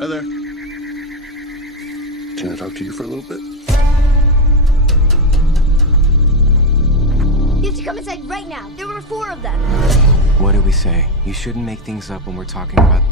Hi there. Can I talk to you for a little bit? You have to come inside right now. There were 4 of them. What do we say? You shouldn't make things up when we're talking about...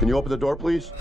Can you open the door, please?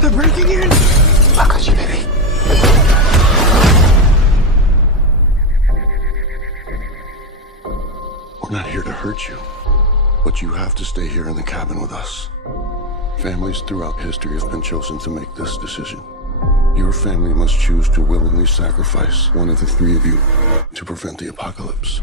They're breaking in! I got you, baby. We're not here to hurt you, but you have to stay here in the cabin with us. Families throughout history have been chosen to make this decision. Your family must choose to willingly sacrifice one of the 3 of you to prevent the apocalypse.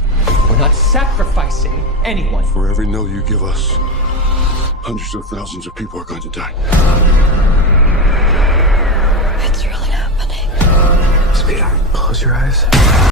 We're not sacrificing anyone. For every no you give us, hundreds of thousands of people are going to die. It's really happening. Sweetheart, close your eyes.